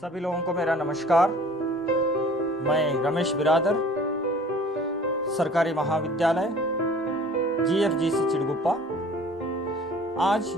सभी लोगों को मेरा नमस्कार। मैं रमेश बिरादर, सरकारी महाविद्यालय GFGC चिड़गुप्पा। आज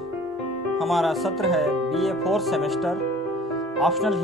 हमारा सत्र है BA 4 सेमेस्टर ऑप्शनल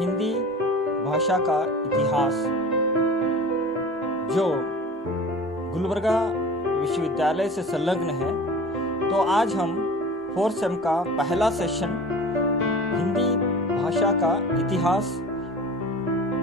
हिंदी भाषा का इतिहास, जो गुलबर्गा विश्वविद्यालय से संलग्न है। तो आज हम 4 सेम का पहला सेशन हिंदी भाषा का इतिहास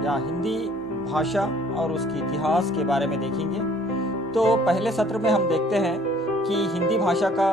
या हिंदी भाषा और उसके इतिहास के बारे में देखेंगे। तो पहले सत्र में हम देखते हैं कि हिंदी भाषा का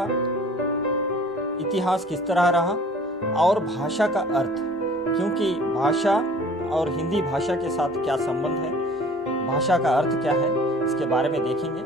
इतिहास किस तरह रहा और भाषा का अर्थ, क्योंकि भाषा और हिंदी भाषा के साथ क्या संबंध है, भाषा का अर्थ क्या है, इसके बारे में देखेंगे।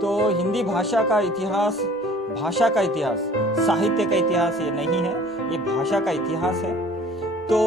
तो हिंदी भाषा का इतिहास, भाषा का इतिहास, साहित्य का इतिहास ये नहीं है, ये भाषा का इतिहास है। तो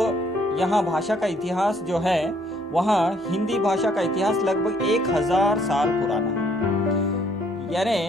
यहाँ भाषा का इतिहास जो है, वहाँ हिंदी भाषा का इतिहास लगभग 1000 साल पुराना है। यानी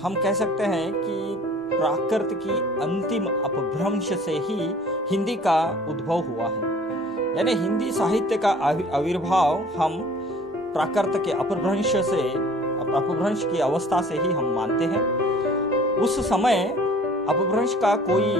हम कह सकते हैं कि प्राकृत की अंतिम अपभ्रंश से ही हिंदी का उद्भव हुआ है। यानी हिंदी साहित्य का आविर्भाव हम प्राकृत के अपभ्रंश की अवस्था से ही हम मानते हैं। उस समय अपभ्रंश का कई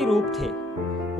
रूप थे।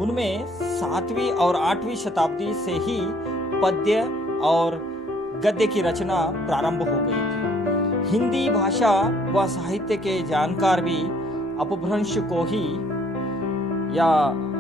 उनमें 7वीं और 8वीं शताब्दी से ही पद्य और गद्य की रचना प्रारंभ हो गई थी। हिंदी भाषा व साहित्य के जानकार भी अपभ्रंश को ही या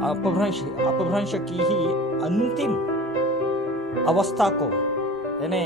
अपभ्रंश की ही अंतिम अवस्था को, यानी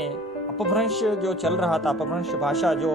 अपभ्रंश जो चल रहा था, अपभ्रंश भाषा जो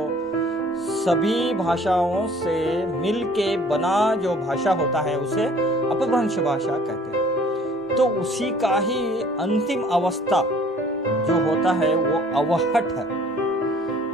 सभी भाषाओं से मिलके बना जो भाषा होता है, उसे अपभ्रंश भाषा कहते हैं। तो उसी का ही अंतिम अवस्था जो होता है वो अवहट है।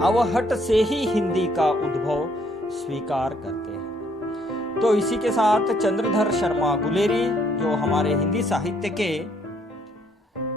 अवहट से ही हिंदी का उद्भव स्वीकार करते हैं। तो इसी के साथ चंद्रधर शर्मा गुलेरी, जो हमारे हिंदी साहित्य के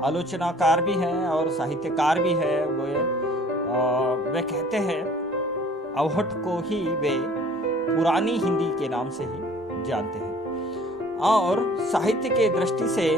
आलोचनाकार भी हैं और साहित्यकार भी है, वे कहते हैं अवहट को ही वे पुरानी हिंदी के नाम से ही जानते हैं। और साहित्य के दृष्टि से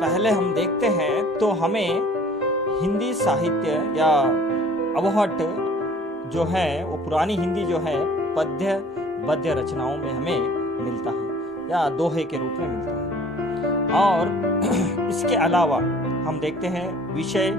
पहले हम देखते हैं तो हमें हिंदी साहित्य या अवहट जो है, वो पुरानी हिंदी जो है, पद्य रचनाओं में हमें मिलता है या दोहे के रूप में मिलता है। और इसके अलावा हम देखते हैं विषय,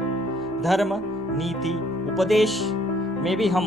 धर्म, नीति, उपदेश में भी हम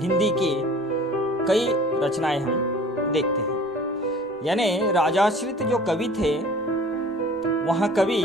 हिंदी की कई रचनाएं हम देखते हैं। यानी राजाश्रित जो कवि थे, वहाँ कवि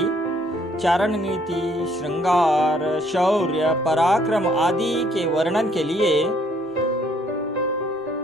चारण नीति, श्रृंगार, शौर्य, पराक्रम आदि के वर्णन के लिए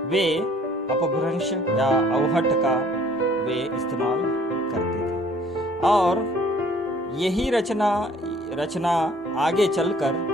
वे अपभ्रंश या अवहट का वे इस्तेमाल करते थे। और यही रचना आगे चलकर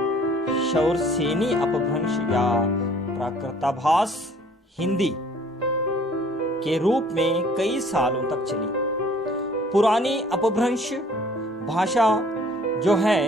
शौरसेनी अपभ्रंश या प्राकृताभास हिंदी के रूप में कई सालों तक चली। पुरानी अपभ्रंश भाषा जो है,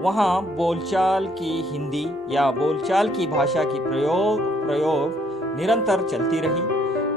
वहाँ बोलचाल की हिंदी या बोलचाल की भाषा की प्रयोग निरंतर चलती रही।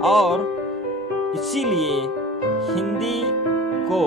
और इसीलिए हिंदी को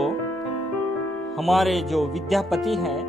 हमारे जो विद्यापति हैं,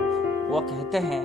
वो कहते हैं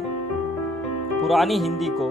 पुरानी हिंदी को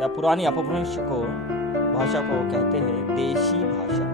या पुरानी अपभ्रंश को भाषा को कहते हैं देशी भाषा।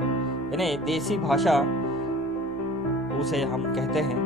यानी देशी भाषा उसे हम कहते हैं।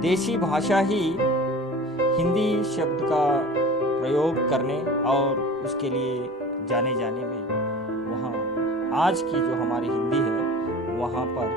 देशी भाषा ही हिंदी शब्द का प्रयोग करने और उसके लिए जाने में वहाँ आज की जो हमारी हिंदी है, वहाँ पर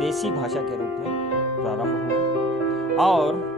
देशी भाषा के रूप में प्रारंभ हुआ। और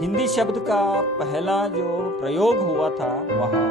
हिंदी शब्द का पहला जो प्रयोग हुआ था, वहाँ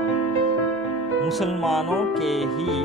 मुसलमानों के ही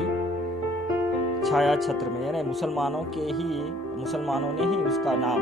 छाया छत्र में, यानी मुसलमानों ने ही उसका नाम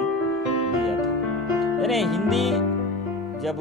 दिया था। यानी हिंदी जब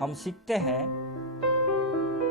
हम सीखते हैं,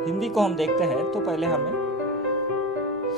हिंदी को हम देखते हैं, तो पहले हमें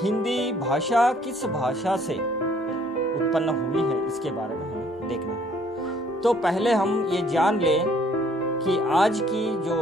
हिंदी भाषा किस भाषा से उत्पन्न हुई है, इसके बारे में हमें देखना है। तो पहले हम ये जान लें कि आज की जो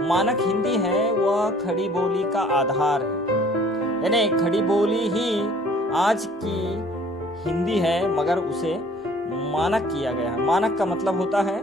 मानक हिंदी है, वह खड़ी बोली का आधार है। यानी खड़ी बोली ही आज की हिंदी है, मगर उसे मानक किया गया है। मानक का मतलब होता है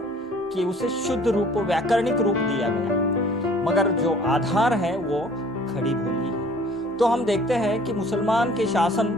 कि उसे शुद्ध रूप, व्याकरणिक रूप दिया गया है, मगर जो आधार है वो खड़ी बोली है। तो हम देखते हैं कि मुसलमान के शासन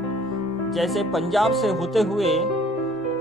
जैसे पंजाब से होते हुए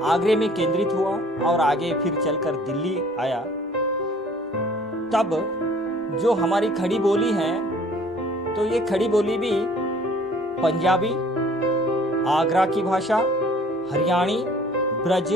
आगरे में केंद्रित हुआ और आगे फिर चलकर दिल्ली आया, तब जो हमारी खड़ी बोली है, तो ये खड़ी बोली भी पंजाबी, आगरा की भाषा, हरियाणी, ब्रज,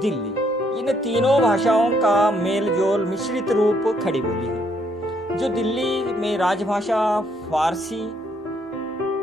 दिल्ली, इन तीनों भाषाओं का मेलजोल मिश्रित रूप खड़ी बोली है। जो दिल्ली में राजभाषा फारसी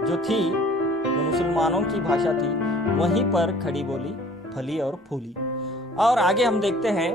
जो थी, जो मुसलमानों की भाषा थी, वहीं पर खड़ी बोली फली और फूली। और आगे हम देखते हैं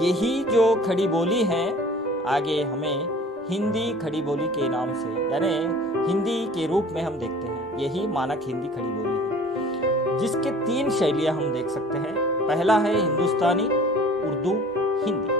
यही जो खड़ी बोली है आगे हमें हिंदी खड़ी बोली के नाम से, यानी हिंदी के रूप में हम देखते हैं। यही मानक हिंदी खड़ी बोली है, जिसके 3 शैलियां हम देख सकते हैं। पहला है हिंदुस्तानी, उर्दू, हिंदी।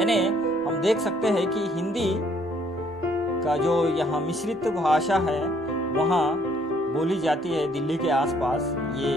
यानी हम देख सकते हैं कि हिंदी का जो यहाँ मिश्रित भाषा है वहाँ बोली जाती है दिल्ली के आसपास, ये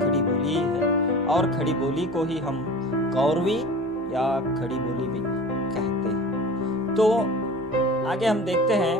खड़ी बोली है। और खड़ी बोली को ही हम कौरवी या खड़ी बोली भी कहते हैं। तो आगे हम देखते हैं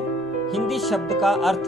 हिंदी शब्द का अर्थ,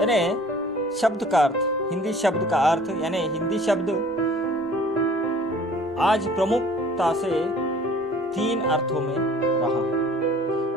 यानी शब्द का अर्थ, हिंदी शब्द का अर्थ, यानी हिंदी शब्द आज प्रमुखता से 3 अर्थों में रहा है।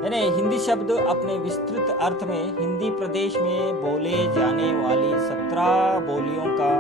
यानी हिंदी शब्द अपने विस्तृत अर्थ में हिंदी प्रदेश में बोले जाने वाली 17 बोलियों का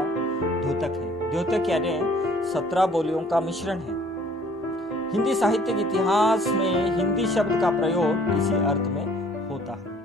द्योतक है। द्योतक यानी 17 बोलियों का मिश्रण है। हिंदी साहित्य के इतिहास में हिंदी शब्द का प्रयोग इसी अर्थ में होता है,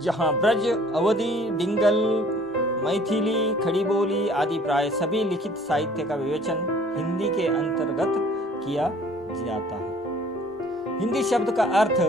जहां ब्रज, अवधी, डिंगल, मैथिली, खड़ी बोली आदि प्राय सभी लिखित साहित्य का विवेचन हिंदी के अंतर्गत किया जाता है। हिंदी शब्द का अर्थ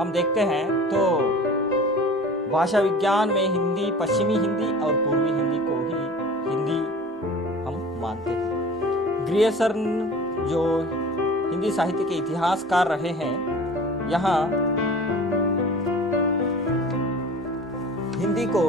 हम देखते हैं तो भाषा विज्ञान में हिंदी, पश्चिमी हिंदी और पूर्वी हिंदी को ही हिंदी हम मानते हैं। ग्रियर्सन जो हिंदी साहित्य के इतिहासकार रहे हैं, यहाँ हिंदी को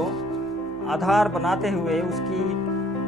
आधार बनाते हुए उसकी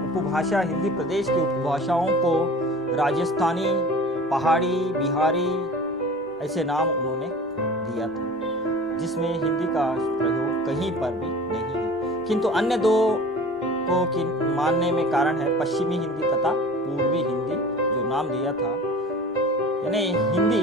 उपभाषा, हिंदी प्रदेश की उपभाषाओं को राजस्थानी, पहाड़ी, बिहारी ऐसे नाम उन्होंने दिया था, जिसमें हिंदी का प्रयोग कहीं पर भी नहीं है। किंतु अन्य 2 को की मानने में कारण है पश्चिमी हिंदी तथा पूर्वी हिंदी जो नाम दिया था। यानी हिंदी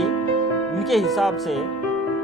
उनके हिसाब से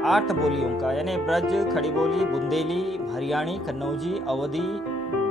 8 बोलियों का, यानी ब्रज, खड़ी बोली, बुंदेली, हरियाणी, कन्नौजी, अवधी,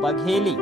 बघेली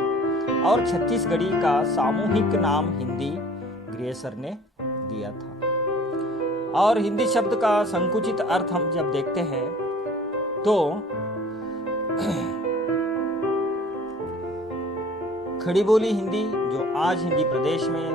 और छत्तीसगढ़ी का सामूहिक नाम हिंदी ग्रियर्सन ने दिया था। और हिंदी शब्द का संकुचित अर्थ हम जब देखते हैं तो खड़ी बोली हिंदी जो आज हिंदी प्रदेश में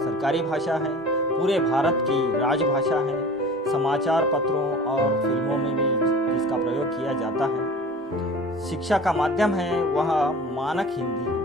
सरकारी भाषा है, पूरे भारत की राजभाषा है, समाचार पत्रों और फिल्मों में भी जिसका प्रयोग किया जाता है, शिक्षा का माध्यम है, वह मानक हिंदी है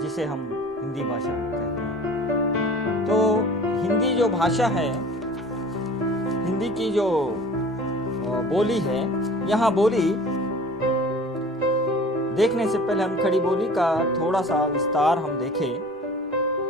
जिसे हम हिंदी भाषा कहते हैं। तो हिंदी जो भाषा है, हिंदी की जो बोली है, यहाँ बोली देखने से पहले हम खड़ी बोली का थोड़ा सा विस्तार हम देखें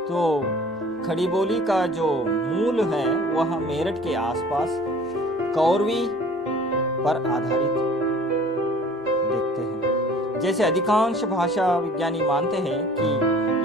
तो खड़ी बोली का जो मूल है वह मेरठ के आसपास कौरवी पर आधारित देखते हैं। जैसे अधिकांश भाषा विज्ञानी मानते हैं कि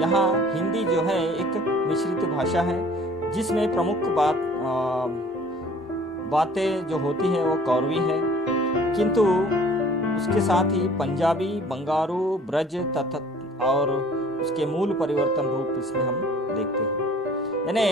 यहाँ हिंदी जो है एक मिश्रित भाषा है, जिसमें प्रमुख बातें जो होती है वो कौरवी है, किंतु उसके साथ ही पंजाबी, बंगारू, ब्रज तथा और उसके मूल परिवर्तन रूप इसमें हम देखते हैं। यानी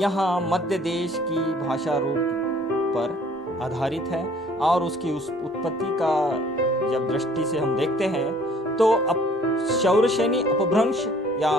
यहाँ मध्य देश की भाषा रूप पर आधारित है और उसकी उस उत्पत्ति का जब दृष्टि से हम देखते हैं तो शौरसेनी अपभ्रंश या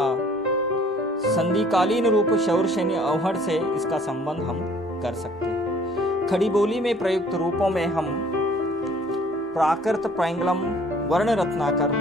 संधिकालीन रूप शौरसेनी अवहर से इसका संबंध हम कर सकते हैं। खड़ी बोली में प्रयुक्त रूपों में हम प्राकृत, पैंगलम, वर्ण रत्नाकर,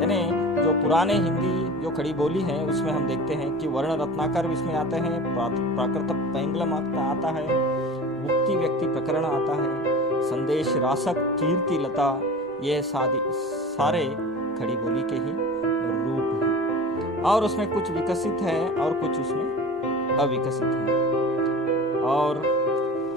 यानी जो पुराने हिंदी जो खड़ी बोली है उसमें हम देखते हैं कि वर्ण रत्नाकर इसमें आते हैं, प्राकृत पैंगलम आता है, मुक्ति व्यक्ति प्रकरण आता है, संदेश रासक, कीर्ति लता, यह सारे खड़ी बोली के ही रूप हैं। और उसमें कुछ विकसित है और कुछ उसमें अविकसित है। और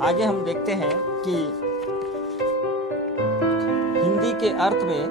आगे हम देखते हैं कि हिंदी के अर्थ में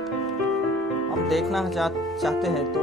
हम देखना चाहते हैं तो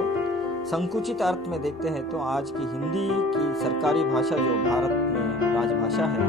संकुचित अर्थ में देखते हैं तो आज की हिंदी की सरकारी भाषा जो भारत में राजभाषा है,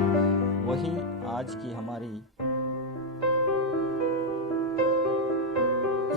वही आज की हमारी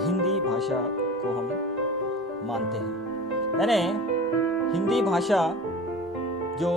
हिंदी भाषा को हम मानते हैं। यानी हिंदी भाषा जो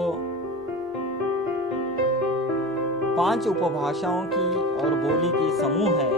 5 उपभाषाओं की और बोली की समूह है,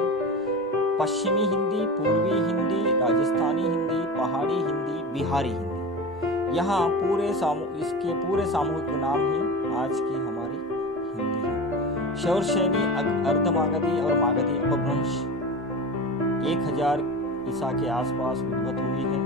पश्चिमी हिंदी, पूर्वी हिंदी, राजस्थानी हिंदी, पहाड़ी हिंदी, बिहारी हिंदी। यहाँ इसके पूरे सामूहिक नाम ही आज की हमारी हिंदी है। शौरसेनी, अर्धमागधी और मागधी अपभ्रंश 1000 ईसा के आसपास उद्भूत हुई है।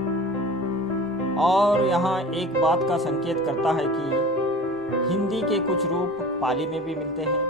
और यहाँ एक बात का संकेत करता है कि हिंदी के कुछ रूप पाली में भी मिलते हैं,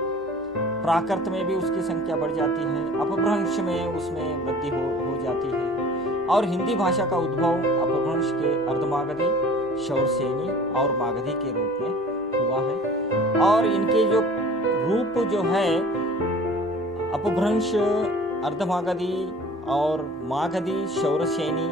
प्राकृत में भी उसकी संख्या बढ़ जाती है, अपभ्रंश में उसमें वृद्धि हो जाती है। और हिंदी भाषा का उद्भव अपभ्रंश के अर्धमागधी, शौरसेनी और मागधी के रूप में हुआ है। और इनके जो रूप जो है अपभ्रंश, अर्धमागधी और मागधी, शौरसेनी,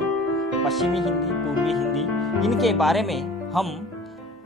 पश्चिमी हिंदी, पूर्वी हिंदी, इनके बारे में हम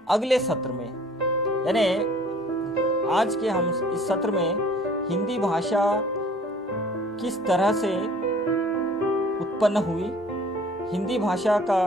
अगले सत्र में, यानी आज के हम इस सत्र में हिंदी भाषा किस तरह से उत्पन्न हुई, हिंदी भाषा का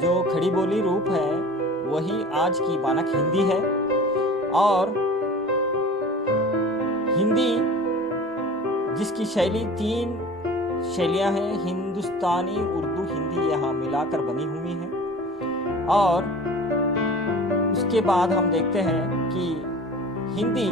जो खड़ी बोली रूप है वही आज की मानक हिंदी है। और हिंदी जिसकी शैली 3 शैलियां हैं, हिंदुस्तानी, उर्दू, हिंदी, यहाँ मिलाकर बनी हुई है। और उसके बाद हम देखते हैं कि हिंदी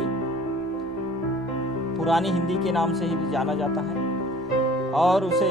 पुरानी हिंदी के नाम से ही भी जाना जाता है और उसे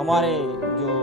हमारे जो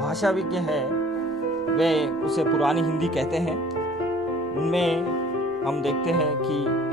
भाषाविज्ञ है वे उसे पुरानी हिंदी कहते हैं। उनमें हम देखते हैं कि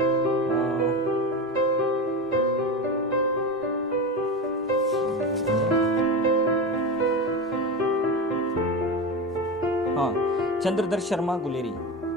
चंद्रधर शर्मा गुलेरी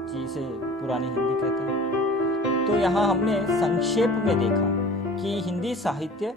जी से पुरानी हिंदी कहते हैं। तो यहाँ हमने संक्षेप में देखा कि हिंदी साहित्य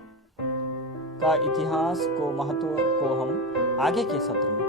का इतिहास को, महत्व को हम आगे के सत्र में,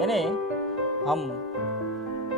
यानी हम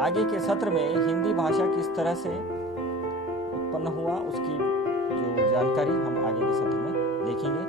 आगे के सत्र में हिंदी भाषा किस तरह से उत्पन्न हुआ उसकी जो जानकारी हम आगे के सत्र में देखेंगे।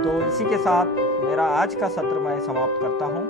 तो इसी के साथ मेरा आज का सत्र मैं समाप्त करता हूँ।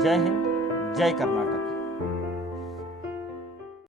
जय हिंद, जय कर्नाटक।